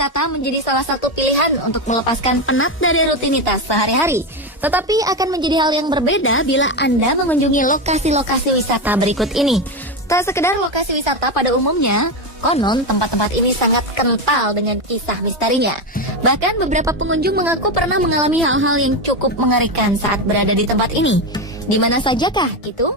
wisata menjadi salah satu pilihan untuk melepaskan penat dari rutinitas sehari-hari. Tetapi akan menjadi hal yang berbeda bila Anda mengunjungi lokasi-lokasi wisata berikut ini. Tak sekedar lokasi wisata pada umumnya, konon tempat-tempat ini sangat kental dengan kisah misterinya. Bahkan beberapa pengunjung mengaku pernah mengalami hal-hal yang cukup mengerikan saat berada di tempat ini. Di mana sajakah itu?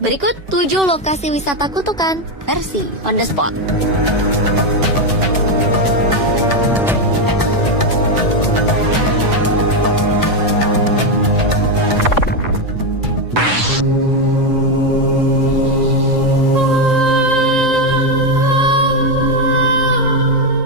Berikut 7 lokasi wisata kutukan versi on the spot.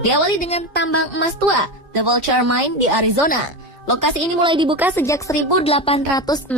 Diawali dengan tambang emas tua, The Vulture Mine di Arizona. Lokasi ini mulai dibuka sejak 1863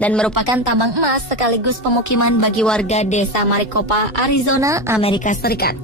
dan merupakan tambang emas sekaligus pemukiman bagi warga desa Maricopa, Arizona, Amerika Serikat.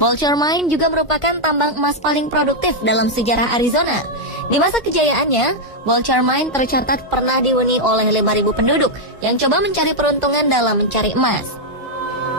Vulture Mine juga merupakan tambang emas paling produktif dalam sejarah Arizona. Di masa kejayaannya, Vulture Mine tercatat pernah dihuni oleh 5.000 penduduk yang coba mencari peruntungan dalam mencari emas.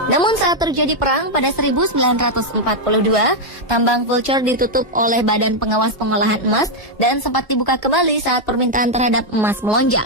Namun saat terjadi perang pada 1942, tambang Vulture ditutup oleh Badan Pengawas Pengolahan Emas dan sempat dibuka kembali saat permintaan terhadap emas melonjak.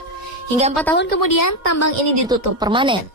Hingga 4 tahun kemudian, tambang ini ditutup permanen.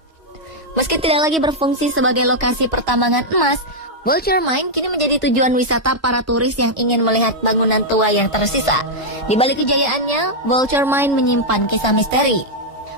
Meski tidak lagi berfungsi sebagai lokasi pertambangan emas, Vulture Mine kini menjadi tujuan wisata para turis yang ingin melihat bangunan tua yang tersisa. Di balik kejayaannya, Vulture Mine menyimpan kisah misteri.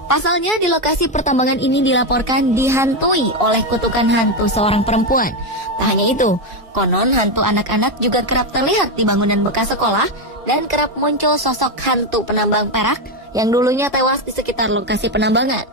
Pasalnya, di lokasi pertambangan ini dilaporkan dihantui oleh kutukan hantu seorang perempuan. Tak hanya itu, konon hantu anak-anak juga kerap terlihat di bangunan bekas sekolah dan kerap muncul sosok hantu penambang perak yang dulunya tewas di sekitar lokasi penambangan.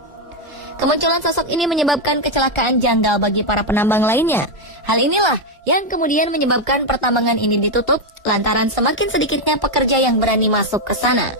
Kemunculan sosok ini menyebabkan kecelakaan janggal bagi para penambang lainnya. Hal inilah yang kemudian menyebabkan pertambangan ini ditutup lantaran semakin sedikitnya pekerja yang berani masuk ke sana.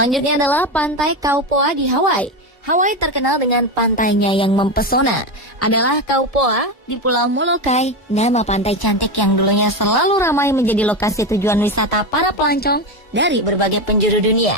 Selanjutnya adalah Pantai Kaupoa di Hawaii. Hawaii terkenal dengan pantainya yang mempesona. Adalah Kaupoa di Pulau Molokai, nama pantai cantik yang dulunya selalu ramai menjadi lokasi tujuan wisata para pelancong dari berbagai penjuru dunia.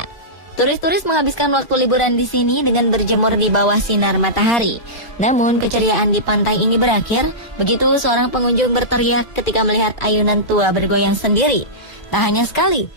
Turis-turis menghabiskan waktu liburan di sini dengan berjemur di bawah sinar matahari. Namun keceriaan di pantai ini berakhir begitu seorang pengunjung berteriak ketika melihat ayunan tua bergoyang sendiri. Tak hanya sekali,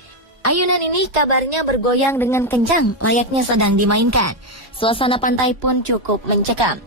ayunan ini kabarnya bergoyang dengan kencang, layaknya sedang dimainkan. Suasana pantai pun cukup mencekam.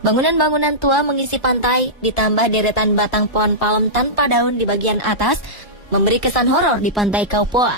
Bangunan-bangunan tua mengisi pantai, ditambah deretan batang pohon palem tanpa daun di bagian atas, memberi kesan horor di Pantai Kaupoa.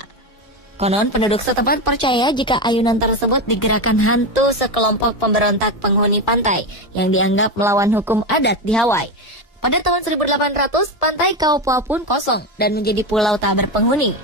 Konon penduduk setempat percaya jika ayunan tersebut digerakkan hantu sekelompok pemberontak penghuni pantai yang dianggap melawan hukum adat di Hawaii. Pada tahun 1800, Pantai Kaupoa pun kosong dan menjadi pulau tak berpenghuni.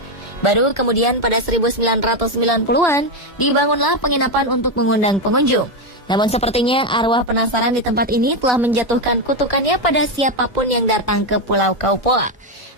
Baru kemudian pada 1990-an dibangunlah penginapan untuk mengundang pengunjung. Namun sepertinya arwah penasaran di tempat ini telah menjatuhkan kutukannya pada siapapun yang datang ke Pulau Kaupoa.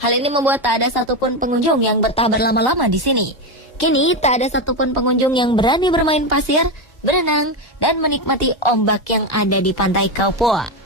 Hal ini membuat tak ada satupun pengunjung yang betah berlama-lama di sini. Kini tak ada satupun pengunjung yang berani bermain pasir, berenang, dan menikmati ombak yang ada di Pantai Kaupoa.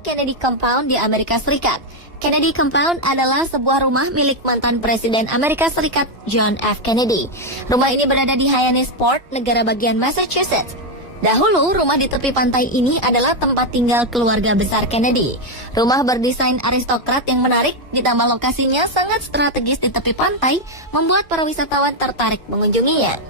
Kennedy Compound di Amerika Serikat. Kennedy Compound adalah sebuah rumah milik mantan Presiden Amerika Serikat John F. Kennedy. Rumah ini berada di Hyannisport, negara bagian Massachusetts. Dahulu, rumah di tepi pantai ini adalah tempat tinggal keluarga besar Kennedy. Rumah berdesain aristokrat yang menarik, ditambah lokasinya sangat strategis di tepi pantai, membuat para wisatawan tertarik mengunjunginya.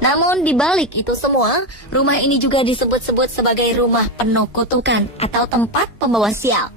Namun di balik itu semua, rumah ini juga disebut-sebut sebagai rumah penuh kutukan atau tempat pembawa sial.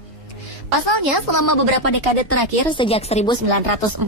Pasalnya, selama beberapa dekade terakhir sejak 1940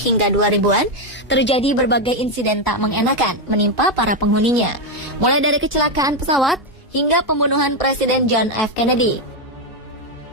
hingga 2000-an, terjadi berbagai insiden tak mengenakan menimpa para penghuninya. Mulai dari kecelakaan pesawat hingga pembunuhan Presiden John F. Kennedy.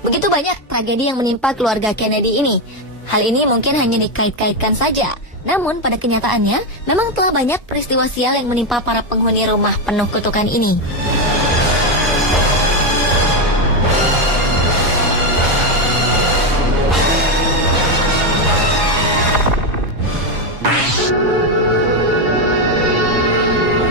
Begitu banyak tragedi yang menimpa keluarga Kennedy ini. Hal ini mungkin hanya dikait-kaitkan saja. Namun pada kenyataannya, memang telah banyak peristiwa sial yang menimpa para penghuni rumah penuh kutukan ini.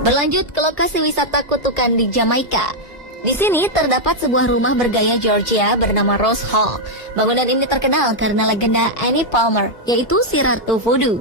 Berlanjut ke lokasi wisata kutukan di Jamaika. Di sini terdapat sebuah rumah bergaya Georgia bernama Rose Hall. Bangunan ini terkenal karena legenda Annie Palmer, yaitu si Ratu Voodoo.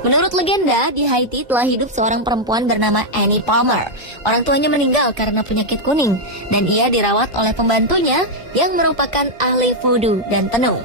Menurut legenda, di Haiti telah hidup seorang perempuan bernama Annie Palmer. Orang tuanya meninggal karena penyakit kuning, dan ia dirawat oleh pembantunya yang merupakan ahli voodoo dan tenung.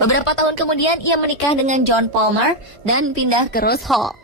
Beberapa tahun kemudian, ia menikah dengan John Palmer dan pindah ke Rose Hall.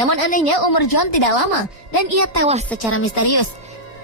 Namun anehnya, umur John tidak lama, dan ia tewas secara misterius.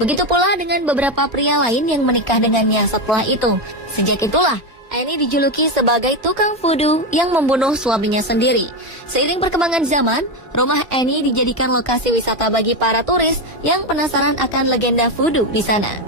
Begitu pula dengan beberapa pria lain yang menikah dengannya setelah itu. Sejak itulah, Annie dijuluki sebagai tukang voodoo yang membunuh suaminya sendiri. Seiring perkembangan zaman, rumah Annie dijadikan lokasi wisata bagi para turis yang penasaran akan legenda voodoo di sana.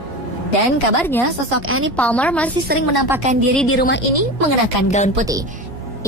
Dan kabarnya, sosok Annie Palmer masih sering menampakkan diri di rumah ini mengenakan gaun putih.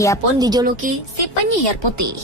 Ia pun dijuluki si penyihir putih.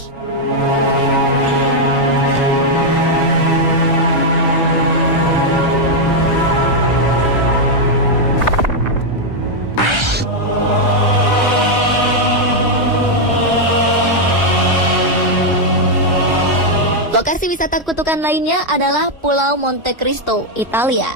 Lokasi wisata kutukan lainnya adalah Pulau Monte Cristo, Italia.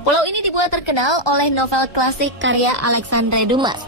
Pulau ini dibuat terkenal oleh novel klasik karya Alexandre Dumas.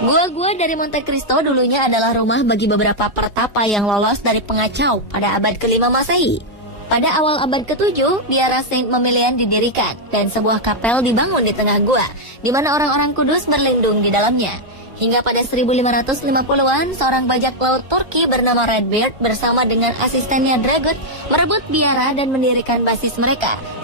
Gua-gua dari Monte Cristo dulunya adalah rumah bagi beberapa pertapa yang lolos dari pengacau pada abad ke-5 Masehi. Pada awal abad ke-7, biara Saint Memilian didirikan dan sebuah kapel dibangun di tengah gua, di mana orang-orang kudus berlindung di dalamnya. Hingga pada 1550-an, seorang bajak laut Turki bernama Redbeard bersama dengan asistennya Dragut merebut biara dan mendirikan basis mereka,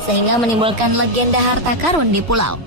sehingga menimbulkan legenda harta karun di pulau.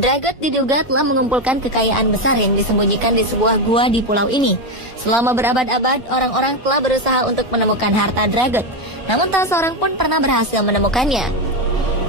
Dragut diduga telah mengumpulkan kekayaan besar yang disembunyikan di sebuah gua di pulau ini. Selama berabad-abad, orang-orang telah berusaha untuk menemukan harta Dragut, namun tak seorang pun pernah berhasil menemukannya.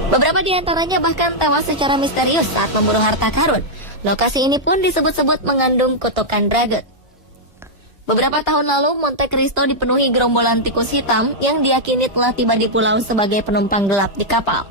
Beberapa di antaranya bahkan tewas secara misterius saat memburu harta karun. Lokasi ini pun disebut-sebut mengandung kutukan Dragut. Beberapa tahun lalu, Monte Cristo dipenuhi gerombolan tikus hitam yang diyakini telah tiba di pulau sebagai penumpang gelap di kapal.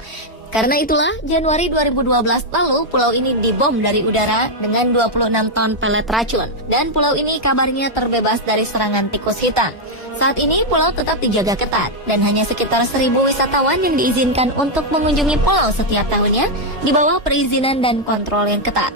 Karena itulah, Januari 2012 lalu, pulau ini dibom dari udara dengan 26 ton pelet racun. Dan pulau ini kabarnya terbebas dari serangan tikus hitam. Saat ini, pulau tetap dijaga ketat, dan hanya sekitar 1.000 wisatawan yang diizinkan untuk mengunjungi pulau setiap tahunnya, di bawah perizinan dan kontrol yang ketat.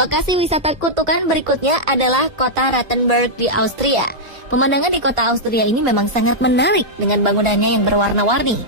Lokasi wisata kutukan berikutnya adalah kota Rattenberg di Austria. Pemandangan di kota Austria ini memang sangat menarik dengan bangunannya yang berwarna-warni.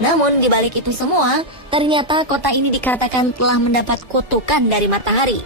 Namun di balik itu semua, ternyata kota ini dikatakan telah mendapat kutukan dari matahari.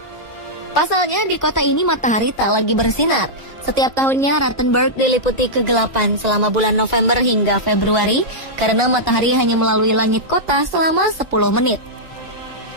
Pasalnya di kota ini matahari tak lagi bersinar. Setiap tahunnya Rattenberg diliputi kegelapan selama bulan November hingga Februari karena matahari hanya melalui langit kota selama 10 menit.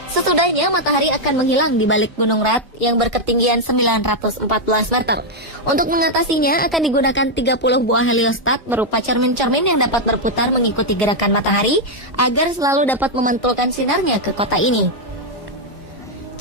Sesudahnya, matahari akan menghilang di balik Gunung Rat yang berketinggian 914 meter. Untuk mengatasinya, akan digunakan 30 buah heliostat berupa cermin-cermin yang dapat berputar mengikuti gerakan matahari agar selalu dapat memantulkan sinarnya ke kota ini.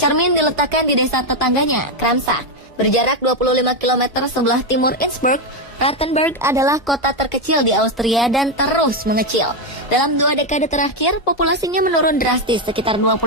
Cermin diletakkan di desa tetangganya, Kramsak. Berjarak 25 km sebelah timur Innsbruck, Rattenberg adalah kota terkecil di Austria dan terus mengecil. Dalam 2 dekade terakhir, populasinya menurun drastis sekitar 20%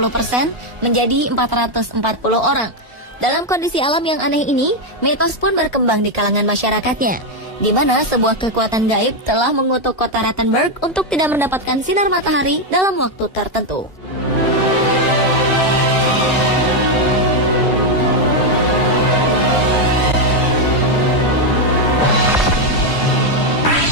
menjadi 440 orang. Dalam kondisi alam yang aneh ini, mitos pun berkembang di kalangan masyarakatnya, di mana sebuah kekuatan gaib telah mengutuk kota Rattenberg untuk tidak mendapatkan sinar matahari dalam waktu tertentu.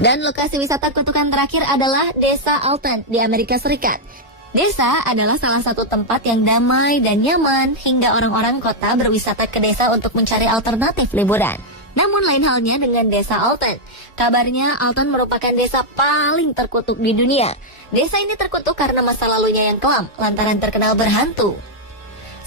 Dan lokasi wisata kutukan terakhir adalah Desa Alton di Amerika Serikat. Desa adalah salah satu tempat yang damai dan nyaman hingga orang-orang kota berwisata ke desa untuk mencari alternatif liburan. Namun lain halnya dengan desa Alton. Kabarnya Alton merupakan desa paling terkutuk di dunia. Desa ini terkutuk karena masa lalunya yang kelam, lantaran terkenal berhantu.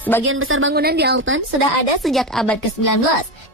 Sebagian besar bangunan di Alton sudah ada sejak abad ke-19.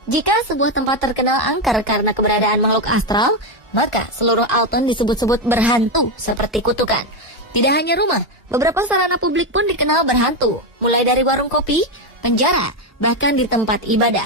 Jika sebuah tempat terkenal angker karena keberadaan makhluk astral, maka seluruh Alton disebut-sebut berhantu seperti kutukan. Tidak hanya rumah, beberapa sarana publik pun dikenal berhantu, mulai dari warung kopi, penjara, bahkan di tempat ibadah.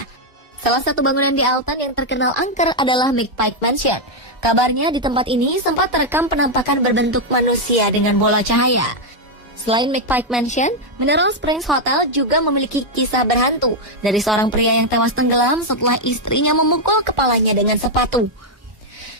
Salah satu bangunan di Alton yang terkenal angker adalah McPike Mansion. Kabarnya di tempat ini sempat terekam penampakan berbentuk manusia dengan bola cahaya. Selain McPike Mansion, Mineral Springs Hotel juga memiliki kisah berhantu dari seorang pria yang tewas tenggelam setelah istrinya memukul kepalanya dengan sepatu.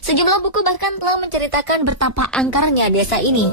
Sejumlah buku bahkan telah menceritakan betapa angkernya desa ini.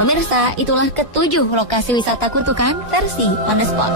Pemirsa, itulah ketujuh lokasi wisata kutukan versi On The Spot.